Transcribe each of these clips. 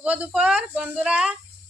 শুভ দুপুর বন্ধুরা।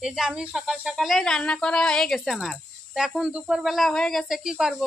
এই যে আমি সকাল সকালে রান্না করা হয়ে গেছে আমার। তো এখন দুপুরবেলা হয়ে গেছে, কি করব,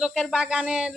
লোকের বাগানের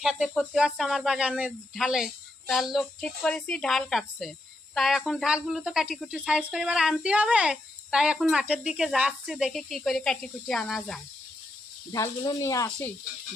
খেতে ক্ষতি হচ্ছে আমার বাগানের ঢালে। তার লোক ঠিক করেছি ঢাল কাটছে, তাই এখন ঢালগুলো তো কাটি কুটি সাইজ করে এবার আনতে হবে। তাই এখন মাঠের দিকে যাচ্ছি, দেখি কি করে কাটি কুটি আনা যায়। ঢালগুলো নিয়ে আসি,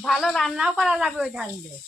ভালো রান্নাও করা যাবে ওই ঢাল দিয়ে।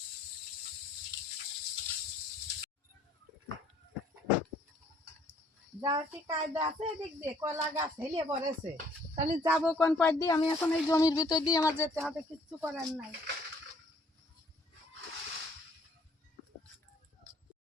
যাওয়ার কি কায়দা আছে? এদিক দিয়ে কলা গাছ হেলিয়ে পড়েছে, তাহলে যাবো কোন পথ দিয়ে? আমি এখন এই জমির ভিতর দিয়ে আমার যেতে হবে, কিচ্ছু করার নাই।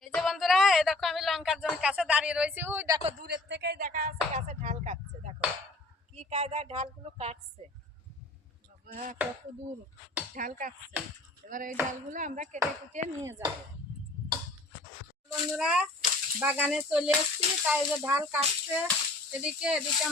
এই যে বন্ধুরা, এই দেখো আমি লঙ্কার জমির কাছে দাঁড়িয়ে রয়েছি। ওই দেখো দূরের থেকেই দেখা আছে গাছে ঢাল কাটছে, দেখো কি কায়দায় ঢালগুলো কাটছে। বাবা কত দূর ঢাল কাটছে। এবার এই ঢালগুলো আমরা কেটে কুটিয়ে নিয়ে যাব। বন্ধুরা বাগানে চলে এসছি, তাই যে ঢাল কাটছে এদিকে এদিকে।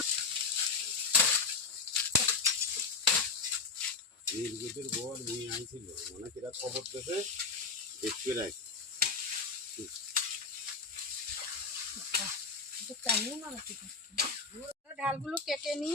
ঢালগুলো কেটে নি,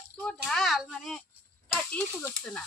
এত ঢাল মানে কাটিয়ে ফুরোচ্ছে না।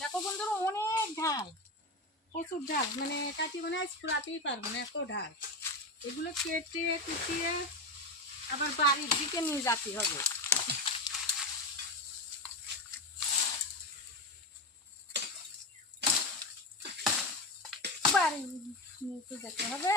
দেখো বন্ধুরা অনেক ঢাল, প্রচুর ঢাল, মানে কাটি মানে আজ ফুরাতেই পারবো না, এত ঢাল। এগুলো কেটে কুটিয়ে আবার বাড়ির দিকে নিয়ে যেতে হবে। বাড়ি নিয়ে যেতে হবে।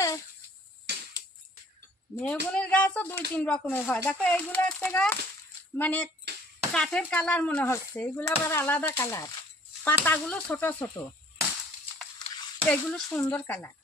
মেহগুনের গাছও 2-3 রকমের হয়। দেখো এইগুলো একটা গাছ মানে কাঠের কালার মনে হচ্ছে, এইগুলো আবার আলাদা কালার। পাতাগুলো ছোট ছোট, এইগুলো সুন্দর কালার।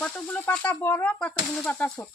কতগুলো পাতা বড়, কতগুলো পাতা ছোট।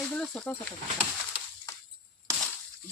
এইগুলো ছোট ছোট পাতা,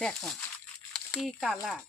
দেখো কি কালার।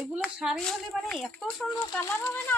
এগুলো শাড়ি হলে মানে এত সুন্দর কালার হবে না,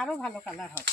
আরো ভালো কালার হবে।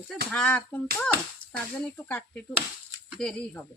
এটা ধার কম তো, তার জন্য একটু কাটতে একটু দেরি হবে।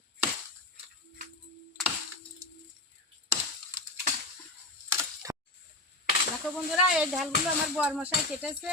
দেখো বন্ধুরা, এই ঢালগুলো আমার বরমশাই কেটেছে।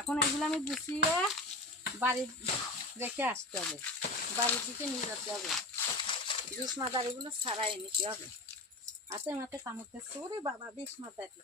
এখন এগুলো আমি গুছিয়ে বাড়ি রেখে আসতে হবে, বাড়ির দিকে নিয়ে যেতে হবে। বিষ মাদারিগুলো ছাড়াই নিতে হবে। হাতে মাতে কামড়তে সরি বাবা, বিষ মাদারি।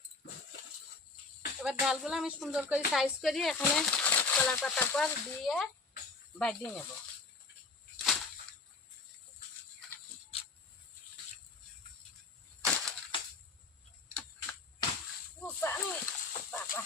এবার ঢালগুলো আমি সুন্দর করে সাইজ করি এখানে কলা পাতা পর দিয়ে বাড়িয়ে নেব। বাবা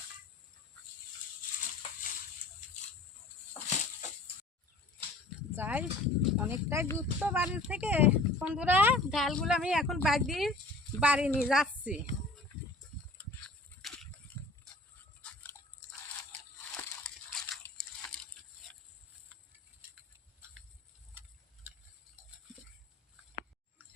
যাই, অনেকটাই দূর তো বাড়ির থেকে। বন্ধুরা ঢালগুলো আমি এখন বাড়ি নিয়ে যাচ্ছি।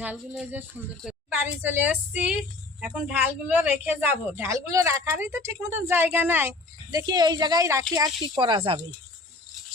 ঢালগুলো যে সুন্দর করে বাড়ি চলে এসছি, এখন ঢালগুলো রেখে যাব। ঢালগুলো রাখারই তো ঠিক মতো জায়গা নাই, দেখি এই জায়গায় রাখি আর কি করা যাবে,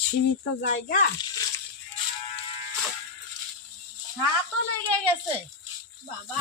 সীমিত জায়গা। হাতও লেগে গেছে বাবা।